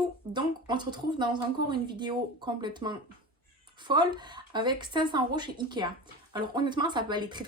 Coucou, donc on se retrouve dans encore une vidéo complètement folle avec 500 € chez Ikea. Alors honnêtement ça peut aller très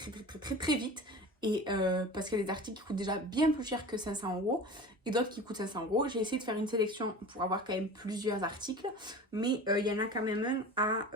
vite et parce qu'il y a des articles qui coûtent déjà bien plus cher que 500 € et d'autres qui coûtent 500 €. J'ai essayé de faire une sélection pour avoir quand même plusieurs articles, mais il y en a quand même un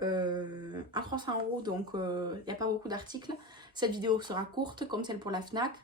à 300 €, donc il n'y a pas beaucoup d'articles. Cette vidéo sera courte comme celle pour la Fnac,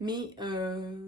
mais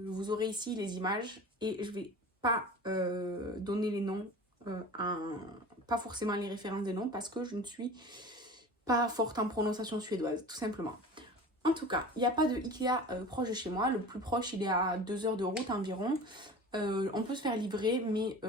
vous aurez ici les images et je vais pas donner les noms, pas forcément les références des noms parce que je ne suis pas forte en prononciation suédoise, tout simplement. En tout cas, il n'y a pas de Ikea proche de chez moi. Le plus proche, il est à 2 heures de route environ. On peut se faire livrer, mais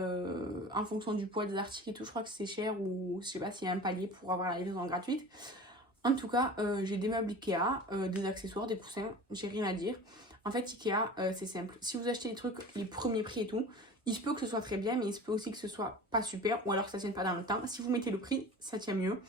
en fonction du poids des articles et tout, je crois que c'est cher ou je sais pas s'il y a un palier pour avoir la livraison gratuite. En tout cas, j'ai des meubles Ikea, des accessoires, des coussins, j'ai rien à dire. En fait, Ikea, c'est simple. Si vous achetez des trucs, les premiers prix et tout, il se peut que ce soit très bien, mais il se peut aussi que ce soit pas super, ou alors que ça tienne pas dans le temps. Si vous mettez le prix, ça tient mieux.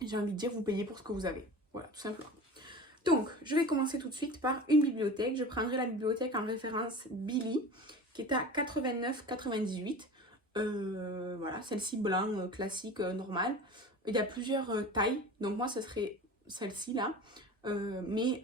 J'ai envie de dire, vous payez pour ce que vous avez. Voilà, tout simplement. Donc, je vais commencer tout de suite par une bibliothèque. Je prendrai la bibliothèque en référence Billy, qui est à 89,98. Voilà, celle-ci blanc, classique, normale. Il y a plusieurs tailles, donc moi ce serait celle-ci là. Mais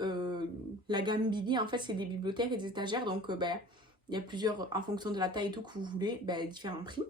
la gamme Billy, en fait, c'est des bibliothèques et des étagères, donc il y a plusieurs, en fonction de la taille et tout que vous voulez, différents prix.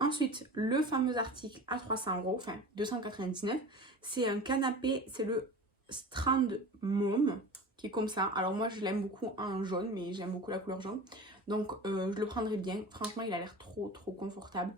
Ensuite, le fameux article à 300 €, enfin 299, c'est un canapé, c'est le Strand Mauve, qui est comme ça. Alors moi je l'aime beaucoup en jaune, mais j'aime beaucoup la couleur jaune. Donc je le prendrai bien. Franchement, il a l'air trop confortable.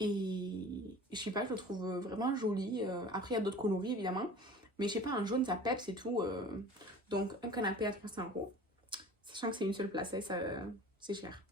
Et je sais pas, je le trouve vraiment joli. Après, il y a d'autres coloris évidemment. Mais je sais pas, un jaune ça peps et tout. Donc un canapé à 300 €. Sachant que c'est une seule place, ça, c'est cher.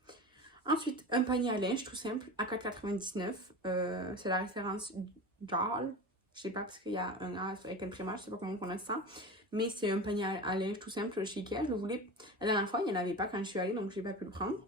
Ensuite, un panier à linge tout simple à 4,99 €. C'est la référence Jarl. Je sais pas parce qu'il y a un A avec un trémage, je sais pas comment on prononce ça. Mais c'est un panier à linge tout simple chez Ikea. Je le voulais la dernière fois, il n'y en avait pas quand je suis allée, donc j'ai pas pu le prendre.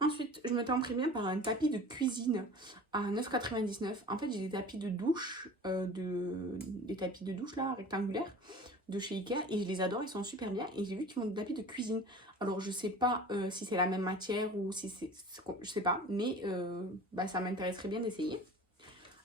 Ensuite, je me tenterai bien par un tapis de cuisine à 9,99 €. En fait, j'ai des tapis de douche, des tapis de douche là, rectangulaires, de chez Ikea, et je les adore, ils sont super bien. Et j'ai vu qu'ils font des tapis de cuisine. Alors, je sais pas si c'est la même matière ou si c'est. Je sais pas, mais ça m'intéresserait bien d'essayer.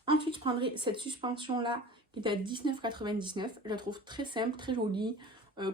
Ensuite, je prendrai cette suspension là qui est à 19,99 €. Je la trouve très simple, très jolie.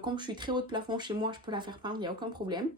Comme je suis très haut de plafond chez moi, je peux la faire peindre, il n'y a aucun problème.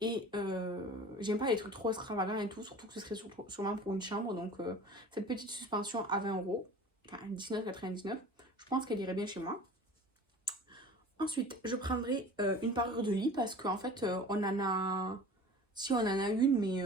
Et j'aime pas les trucs trop extravagants et tout, surtout que ce serait sûrement pour une chambre. Donc cette petite suspension à 20 €, enfin 19,99 €, je pense qu'elle irait bien chez moi. Ensuite, je prendrai une parure de lit parce qu'en fait, on en a une, mais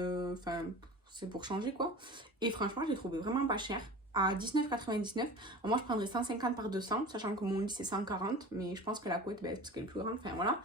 c'est pour changer quoi. Et franchement, je l'ai trouvé vraiment pas cher. À 19,99 €. Moi, je prendrais 150 par 200, sachant que mon lit c'est 140, mais je pense que la couette, parce qu'elle est plus grande, enfin voilà.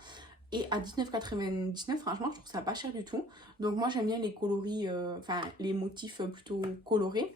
Et à 19,99 €, franchement, je trouve ça pas cher du tout. Donc moi, j'aime bien les coloris, les motifs plutôt colorés.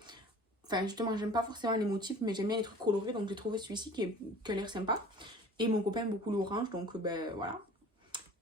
Enfin, justement, j'aime pas forcément les motifs, mais j'aime bien les trucs colorés. Donc j'ai trouvé celui-ci qui a l'air sympa. Et mon copain aime beaucoup l'orange, donc voilà.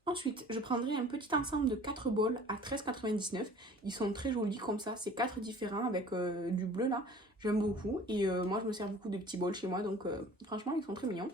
Ensuite, je prendrai un petit ensemble de 4 bols à 13,99 €. Ils sont très jolis comme ça, c'est 4 différents avec du bleu là. J'aime beaucoup. Et moi, je me sers beaucoup de petits bols chez moi, donc franchement, ils sont très mignons.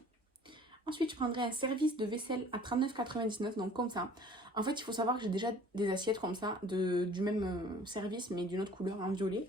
Ensuite, je prendrai un service de vaisselle à 39,99 €, donc comme ça. En fait, il faut savoir que j'ai déjà des assiettes comme ça, du même service, mais d'une autre couleur, en violet,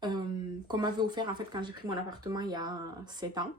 qu'on m'avait offert en fait quand j'ai pris mon appartement il y a 7 ans.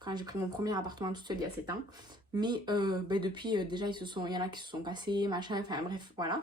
Quand j'ai pris mon premier appartement toute seule il y a 7 ans. Mais depuis, déjà, il y en a qui se sont cassés, machin, enfin bref, voilà.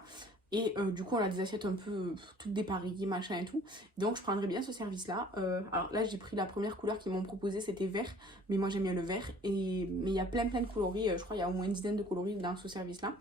Et du coup, on a des assiettes un peu toutes dépareillées, machin et tout. Donc, je prendrais bien ce service-là. Alors là, j'ai pris la première couleur qu'ils m'ont proposée, c'était vert. Mais moi, j'aime bien le vert. Mais il y a plein de coloris. Je crois qu'il y a au moins une dizaine de coloris dans ce service-là.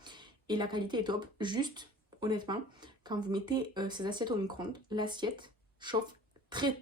Et la qualité est top. Juste, honnêtement, quand vous mettez ces assiettes au micro-ondes, l'assiette chauffe très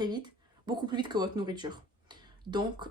vite. Beaucoup plus vite que votre nourriture. Donc,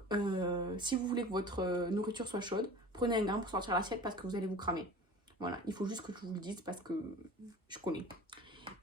si vous voulez que votre nourriture soit chaude, prenez un gant pour sortir l'assiette parce que vous allez vous cramer. Voilà, il faut juste que je vous le dise parce que je connais.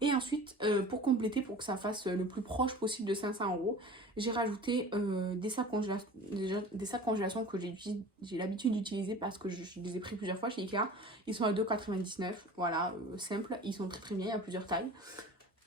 Et ensuite, pour compléter, pour que ça fasse le plus proche possible de 500 €, j'ai rajouté des sacs congélation que j'ai l'habitude d'utiliser parce que je les ai pris plusieurs fois chez Ikea. Ils sont à 2,99 €, voilà, simple, ils sont très bien, il y a plusieurs tailles.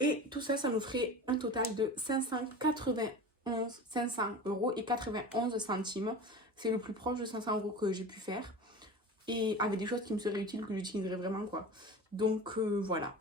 Et tout ça, ça nous ferait un total de 500 € et 91 centimes. C'est le plus proche de 500 € que j'ai pu faire. Et avec des choses qui me seraient utiles, que j'utiliserais vraiment quoi. Donc voilà.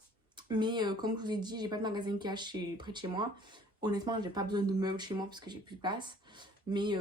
Mais comme je vous ai dit, j'ai pas de magasin Ikea près de chez moi. Honnêtement, j'ai pas besoin de meubles chez moi parce que j'ai plus de place. Mais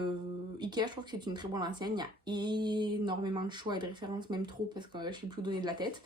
Ikea, je trouve que c'est une très bonne enseigne. Il y a énormément de choix et de références, même trop, parce que je sais plus où donner de la tête.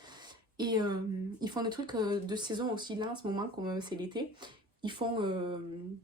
Et ils font des trucs de saison aussi, là, en ce moment, comme c'est l'été. Ils font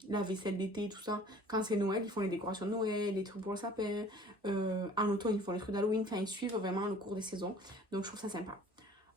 la vaisselle d'été, tout ça. Quand c'est Noël, ils font les décorations de Noël, les trucs pour le sapin. En automne, ils font les trucs d'Halloween. Enfin, ils suivent vraiment le cours des saisons. Donc, je trouve ça sympa.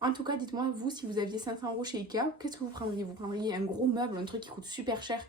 En tout cas, dites-moi, vous, si vous aviez 500 € chez Ikea, qu'est-ce que vous prendriez? Vous prendriez un gros meuble, un truc qui coûte super cher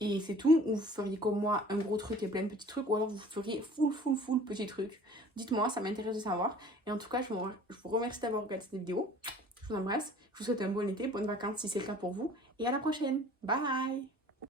et c'est tout? Ou vous feriez comme moi un gros truc et plein de petits trucs? Ou alors vous feriez full petits trucs? Dites-moi, ça m'intéresse de savoir. Et en tout cas, je vous remercie d'avoir regardé cette vidéo. Je vous embrasse. Je vous souhaite un bon été, bonnes vacances si c'est le cas pour vous. Et à la prochaine. Bye!